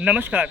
नमस्कार।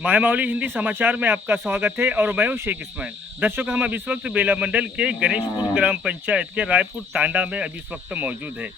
मायमावली हिंदी समाचार में आपका स्वागत है और मैं हूं शेख इस्माइल। दर्शकों, हम अभी इस वक्त बेला मंडल के गणेशपुर ग्राम पंचायत के रायपुर तांडा में अभी इस वक्त मौजूद है।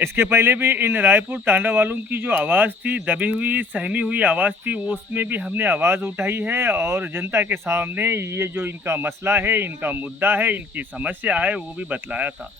इसके पहले भी इन रायपुर तांडा वालों की जो आवाज़ थी, दबी हुई सहमी हुई आवाज़ थी, वो उसमें भी हमने आवाज़ उठाई है और जनता के सामने ये जो इनका मसला है, इनका मुद्दा है, इनकी समस्या है, वो भी बतलाया था।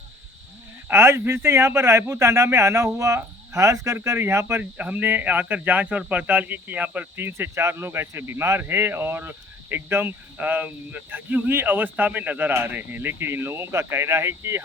आज फिर से यहाँ पर रायपुर तांडा में आना हुआ, खास कर यहाँ पर हमने आकर जांच और पड़ताल की कि यहाँ पर 3 से 4 लोग ऐसे बीमार हैं और एकदम थकी हुई अवस्था में नज़र आ रहे हैं। लेकिन इन लोगों का कहना है कि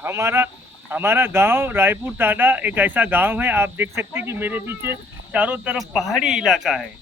हमारा गांव रायपुर तांडा एक ऐसा गांव है, आप देख सकते हैं कि मेरे पीछे चारों तरफ पहाड़ी इलाका है।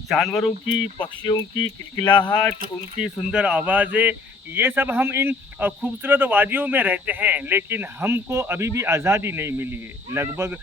जानवरों की, पक्षियों की किलकिलाहट, उनकी सुंदर आवाज़ें, ये सब हम इन खूबसूरत वादियों में रहते हैं, लेकिन हमको अभी भी आज़ादी नहीं मिली है। लगभग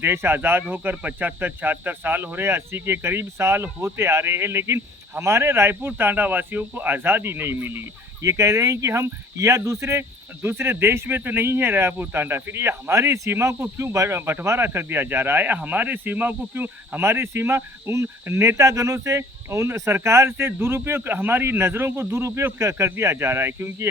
देश आज़ाद होकर 75-76 साल हो रहे हैं, 80 के करीब साल होते आ रहे हैं, लेकिन हमारे रायपुर तांडा वासियों को आज़ादी नहीं मिली। ये कह रहे हैं कि हम या दूसरे देश में तो नहीं है रायपुर तांडा, फिर ये हमारी सीमा को क्यों बंटवारा कर दिया जा रहा है? हमारी सीमा उन नेतागणों से, उन सरकार से दुरुपयोग, हमारी नज़रों को दुरुपयोग कर दिया जा रहा है। क्योंकि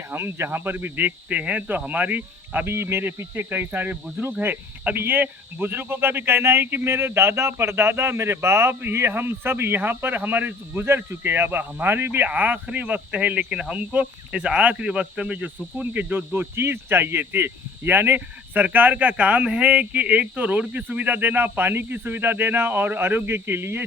हम जहाँ पर भी देखते हैं तो हमारी, अभी मेरे पीछे कई सारे बुजुर्ग हैं। अब ये बुजुर्गों का भी कहना है कि मेरे दादा परदादा, मेरे बाप, ये हम सब यहाँ पर हमारे गुजर चुके हैं, अब हमारी भी आखिरी वक्त है। लेकिन हमको इस आखिरी वक्त में जो सुकून के जो 2 चीज़ चाहिए थे, यानी सरकार का काम है कि एक तो रोड की सुविधा देना, पानी की सुविधा देना और आरोग्य के लिए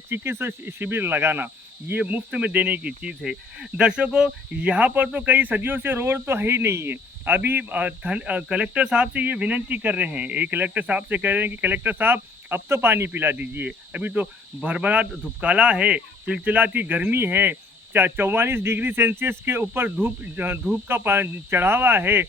चिकित्सा शिविर लगाना, ये मुफ्त में देने की चीज़ है। दर्शकों, यहाँ पर तो कई सदियों से रोड तो है ही नहीं है। अभी कलेक्टर साहब से ये विनती कर रहे हैं, एक कलेक्टर साहब से कह रहे हैं कि कलेक्टर साहब अब तो पानी पिला दीजिए। अभी तो भरभरा धुपकाला है, चिलचिलाती गर्मी है, 44 डिग्री सेल्सियस के ऊपर धूप का चढ़ावा है,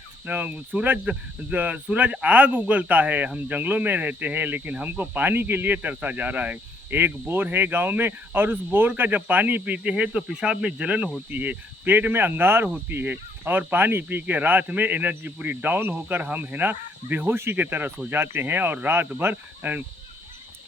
सूरज आग उगलता है। हम जंगलों में रहते हैं, लेकिन हमको पानी के लिए तरसा जा रहा है। एक बोर है गांव में, और उस बोर का जब पानी पीते हैं तो पेशाब में जलन होती है, पेट में अंगार होती है, और पानी पी के रात में एनर्जी पूरी डाउन होकर हम है ना बेहोशी की तरह सो जाते हैं, और रात भर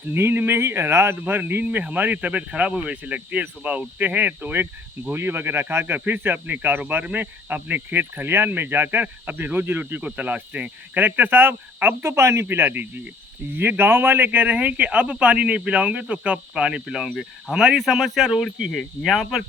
नींद में हमारी तबीयत खराब हुई वैसी लगती है। सुबह उठते हैं तो एक गोली वगैरह खाकर फिर से अपने कारोबार में, अपने खेत खलियान में जाकर अपनी रोजी रोटी को तलाशते हैं। कलेक्टर साहब, अब तो पानी पिला दीजिए। ये गांव वाले कह रहे हैं कि अब पानी नहीं पिलाओगे तो कब पानी पिलाओगे? हमारी समस्या रोड की है। यहाँ पर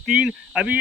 अभी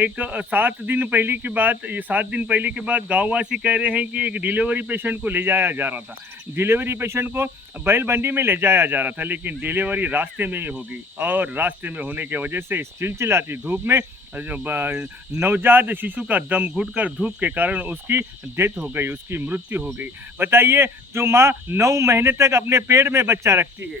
7 दिन पहले की बात गाँववासी कह रहे हैं कि एक डिलीवरी पेशेंट को ले जाया जा रहा था। डिलीवरी पेशेंट को बैल मंडी में ले जाया जा रहा था, लेकिन डिलीवरी रास्ते में ही हो गई, और रास्ते में होने की वजह से इस चिलचिलाती धूप में नवजात शिशु का दम घुटकर धूप के कारण उसकी डेथ हो गई, उसकी मृत्यु हो गई। बताइए, जो माँ 9 महीने तक अपने पेट में बच्चा रखती है,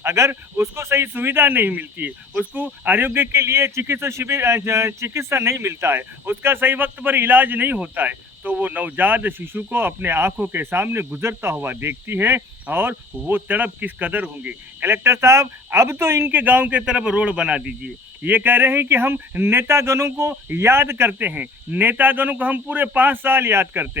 अगर उसको सही सुविधा नहीं मिलती है, उसको आरोग्य के लिए चिकित्सा नहीं मिलता है, उसका सही वक्त पर इलाज नहीं होता है, तो वो नवजात शिशु को अपने आंखों के सामने गुजरता हुआ देखती है, और वो तड़प किस कदर होंगे। कलेक्टर साहब, अब तो इनके गांव के तरफ रोड बना दीजिए। ये कह रहे हैं कि हम नेतागणों को याद करते हैं, नेतागणों को हम पूरे 5 साल याद करते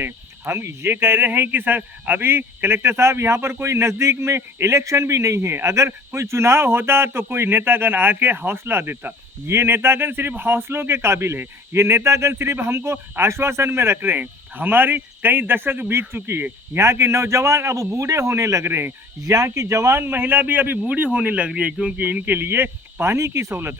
हैं। हम ये कह रहे हैं कि सर, अभी कलेक्टर साहब, यहाँ पर कोई नज़दीक में इलेक्शन भी नहीं है। अगर कोई चुनाव होता तो कोई नेतागण आके हौसला देता। ये नेतागण सिर्फ हौसलों के काबिल है। ये नेतागण सिर्फ हमको आश्वासन में रख रहे हैं। हमारी कई दशक बीत चुकी है, यहाँ के नौजवान अब बूढ़े होने लग रहे हैं, यहाँ की जवान महिला भी अभी बूढ़ी होने लग रही है, क्योंकि इनके लिए पानी की सहूलत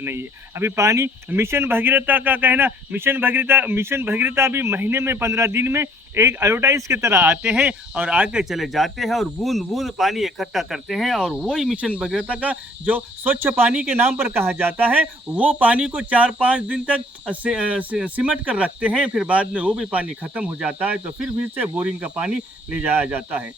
नहीं है। अभी पानी, मिशन भगीरथा का कहना, मिशन भगीरथा अभी महीने में 15 दिन में एक एडवर्टाइज की तरह आते हैं और आगे चले जाते हैं, और बूंद बूंद पानी इकट्ठा करते हैं, और वही मिशन भगीरथा का जो स्वच्छ पानी के नाम पर कहा जाता है, वो पानी को 4-5 दिन तक सिमट कर रखते हैं, फिर बाद में वो भी पानी ख़त्म हो जाता है, तो फिर से बोरिंग का पानी ले जाया जाता है।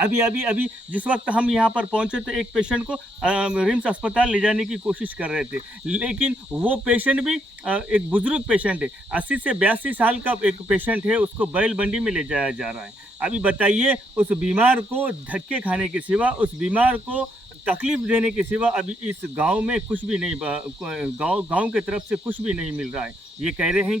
अभी जिस वक्त हम यहाँ पर पहुँचे तो एक पेशेंट को रिम्स अस्पताल ले जाने की कोशिश कर रहे थे, लेकिन वो पेशेंट भी एक बुजुर्ग पेशेंट है, 80 से 82 साल का एक पेशेंट है, उसको बैल मंडी में ले जाया जा रहा है। अभी बताइए, उस बीमार को धक्के खाने के सिवा, उस बीमार को तकलीफ देने के सिवा अभी इस गांव में कुछ भी नहीं, गांव के तरफ से कुछ भी नहीं मिल रहा है। ये कह रहे हैं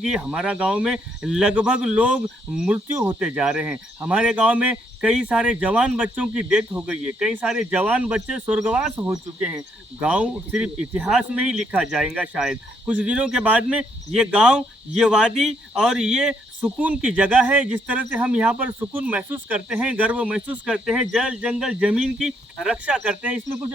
कि हमारा गांव में लगभग लोग मृत्यु होते जा रहे हैं। हमारे गांव में कई सारे जवान बच्चों की डेथ हो गई है, कई सारे जवान बच्चे स्वर्गवास हो चुके हैं। गांव सिर्फ इतिहास में ही लिखा जाएगा शायद। कुछ दिनों के बाद में ये गांव, ये वादी और ये सुकून की जगह है। जिस तरह से हम यहाँ पर सुकून महसूस करते हैं, गर्व महसूस करते हैं, जल जंगल ज़मीन की रक्षा करते हैं, इसमें कुछ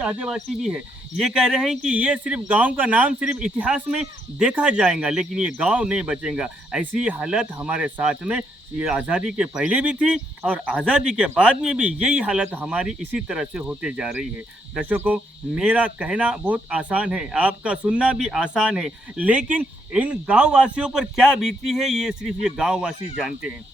आदिवासी भी है। ये कह रहे हैं कि ये सिर्फ गांव का नाम सिर्फ इतिहास में देखा जाएगा, लेकिन ये गांव नहीं बचेगा। ऐसी हालत हमारे साथ में ये आज़ादी के पहले भी थी और आज़ादी के बाद में भी यही हालत हमारी इसी तरह से होते जा रही है। दर्शकों, मेरा कहना बहुत आसान है, आपका सुनना भी आसान है, लेकिन इन गाँव वासियों पर क्या बीती है ये सिर्फ ये गाँव वासी जानते हैं।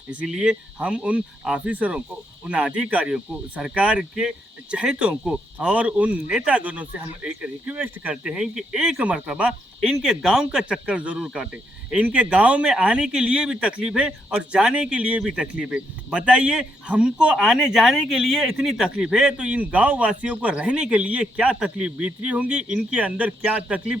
इसीलिए हम उन ऑफिसरों को, उन अधिकारियों को, सरकार के चहेतों को और उन नेतागणों से हम एक रिक्वेस्ट करते हैं कि एक मर्तबा इनके गांव का चक्कर ज़रूर काटें। इनके गांव में आने के लिए भी तकलीफ है और जाने के लिए भी तकलीफ है। बताइए, हमको आने जाने के लिए इतनी तकलीफ है तो इन गांव वासियों को रहने के लिए क्या तकलीफ बीत रही होंगी, इनके अंदर क्या तकलीफ,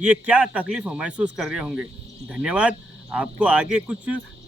ये क्या तकलीफ महसूस कर रहे होंगे। धन्यवाद। आपको आगे कुछ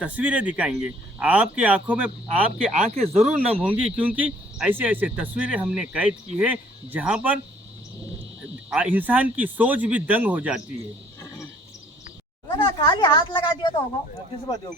तस्वीरें दिखाएंगे, आपकी आंखों में आपकी आंखें ज़रूर नम होंगी, क्योंकि ऐसे ऐसे तस्वीरें हमने कैद की है जहां पर इंसान की सोच भी दंग हो जाती है। ना खाली हाथ लगा दियो तो होगा। किस बात हो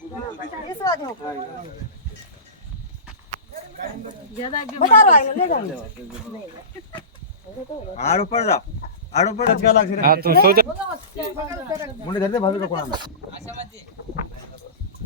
बता रहा है, ले जाओ। आड़ ऊपर जा, आड़ ऊपर क्या लग रहा है? तो सोच मुंडे धरते भाभी का कोण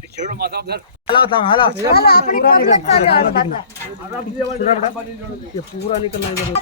छोड़ो माथा उधर हाला अपनी पब्लिक का ये पूरा निकलना है।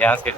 यहाँ से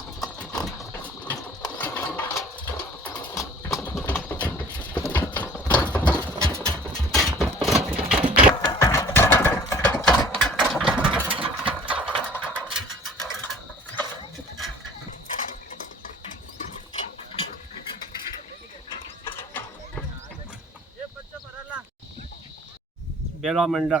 बेला मंडळ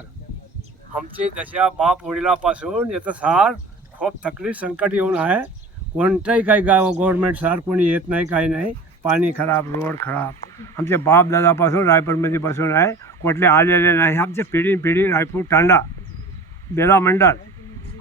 आमची दशा बाप वडिलापासून येतं सार खूप तकलीफ संकट येऊन आहे. कोणतंही काही गाव गव्हर्नमेंट सार कोणी येत नाही, काही नाही. पाणी खराब, रोड खराब. आमचे बाप दादापासून रायपूरमध्ये बसून आहे, कुठले आलेले नाही. आमचे पिढी रायपूर तांडा बेला मंडळ.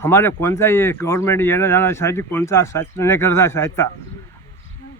हमारे कोणताही गव्हर्नमेंट येणं जाण्यासाठी कोणता सहायता नाही करत आहे. सहायता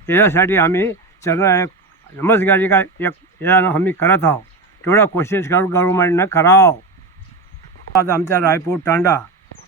याच्यासाठी आम्ही चरण नमस्कारी काय एक यानं आम्ही करत आहोत. तेवढा कोशिश करू गव्हर्नमेंटनं करावं. आज आमच्या रायपूर तांडा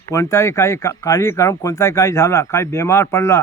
कोणताही काही कार्यक्रम कोणताही काही झाला, काही बेमार पडला,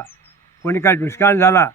कोणी काही दुष्काळ झाला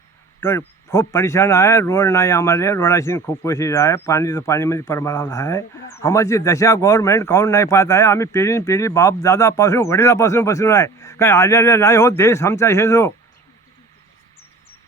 तर खूप परेशान आहे. रोड नाही, आम्हाला रोडाशी खूप कोशिश आहे. पाणीमध्ये परमारान आहे. आम्हाची दशा गव्हर्नमेंट काऊन नाही पाहत आहे. आम्ही पिढी बाप दादापासून वडिलापासून बसून आहे. काही आलेले नाही हो. देश आमचा हेच हो.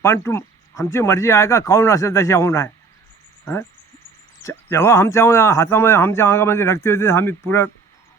पण आमची मर्जी आहे का काऊन असेल तशी होऊन आहे हं? जेव्हा आमच्या हातामध्ये आमच्या अंगामध्ये रक्त होते आम्ही पुरं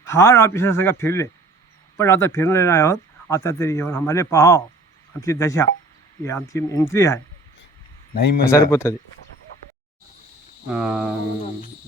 हार ऑफिसर फिरले, पण आता फिरले नाही आहोत. आता तरी येऊन आम्हाला पाहावं आमची दशा, ही आमची एंट्री आहे. नाही సరిపోతుంది.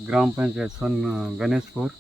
గ్రామ పంచాయత్ గణేష్పూర్,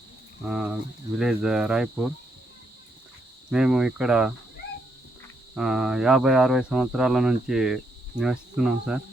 విలేజ్ రాయ్పూర్. మేము ఇక్కడ 50-60 సంవత్సరాల నుంచి నివసిస్తున్నాం సార్.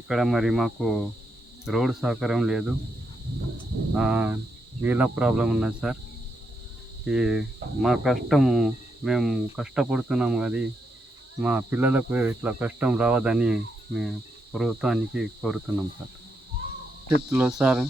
ఇక్కడ మరి మాకు రోడ్డు సౌకర్యం లేదు, నీళ్ళ ప్రాబ్లం ఉన్నది సార్. ఈ మా కష్టము మేము కష్టపడుతున్నాము, అది మా పిల్లలకు ఇట్లా కష్టం రావద్దని మేము ప్రభుత్వానికి కోరుతున్నాం సార్. భవిష్యత్తులో సార్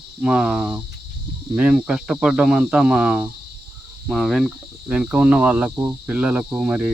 మేము కష్టపడ్డామంతా మా వెనుక ఉన్న వాళ్ళకు, పిల్లలకు, మరి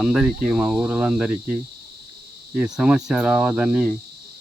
అందరికీ మా ఊరులందరికీ ఈ సమస్య రావద్దని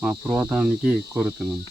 మా ప్రభుత్వానికి కోరుతున్నాం.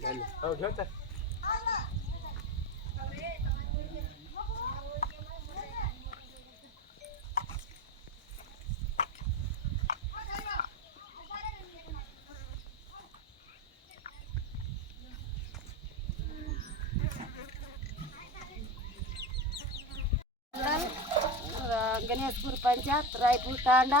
गणेशपुर पंचायत रायपुर टांडा,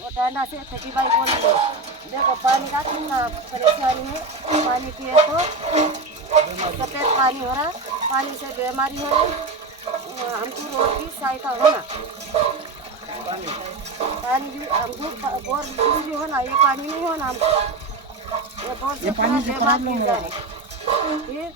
वो टांडा से थकी भाई बोल रहे देखो पानी का कितना परेशानी है. पानी पिए तो सफेद पानी हो रहा, पानी से बीमारी हो रही. हमको रोड की सहायता होना, पानी भी हमको बोर भी होना, ये पानी नहीं होना हमको. ये बोर से पानी बीमार गिर जा रहे, फिर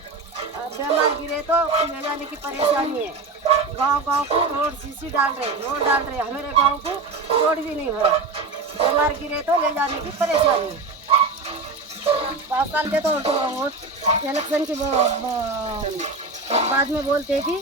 बीमार गिरे तो ले जाने की परेशानी है. गांव को रोड सीसी डाल रहे हमारे गांव को रोड भी नहीं हो रहा. बीमार गिरे तो ले जाने की परेशानी है. 5 साल के तो इलेक्शन के बाद में बोलते कि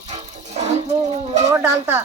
हमको रोड डालता,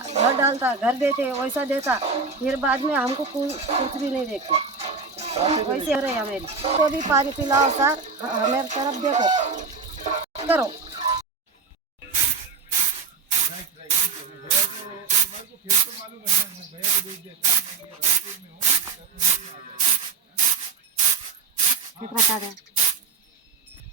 घर देते, वैसा देता. फिर बाद में हमको कुछ भी नहीं देते. वैसे हो रही है हमारी. तो भी पानी पिलाओ सर, हमारे तरफ देखो करो.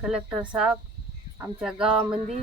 कलेक्टर साहेब, आमच्या गावामध्ये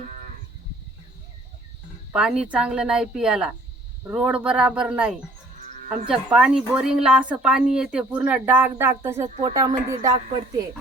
पाणी चांगलं नाही पियाला, रोड बराबर नाही. आमच्या पाणी बोरिंगला असं पाणी येते, पूर्ण डाग तसेच पोटामध्ये डाग पडते,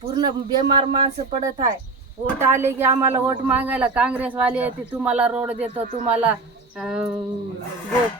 पूर्ण बेमार माणसं पडत आहे. वोट आले की आम्हाला वोट मागायला काँग्रेसवाले येते, तुम्हाला रोड देतो, तुम्हाला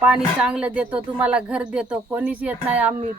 पाणी चांगलं देतो, तुम्हाला घर देतो. कोणीच येत नाही. आम्ही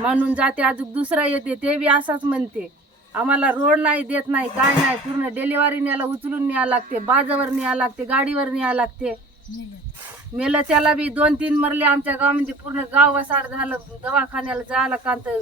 म्हणून जाते, अजून दुसरा येते ते बी असाच म्हणते. आम्हाला रोड नाही देत नाही, काय नाही. पूर्ण डिलिव्हरी न्यायला उचलून न्यायला लागते, बाजावर न्यायला लागते, गाडीवर न्यायला लागते. मेलं त्याला बी 2-3 मरले आमच्या गावामध्ये. पूर्ण गाव वसाड झालं, दवाखान्याला जायला का तर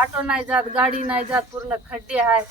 ऑटो नाही जात, गाडी नाही जात, पूर्ण खड्डे आहे.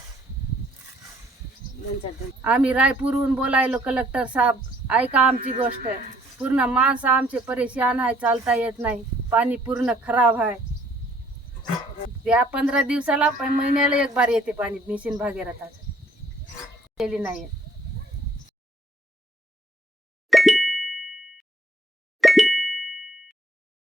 आम्ही रायपूरहून बोलायलो कलेक्टर साहेब, ऐका आमची गोष्ट. पूर्ण माणसं आमचे परेशान आहे, चालता येत नाही, पाणी पूर्ण खराब आहे. त्या 15 दिवसाला महिन्याला एक बार येते पाणी, मिशन भागीरथाचं. नाही.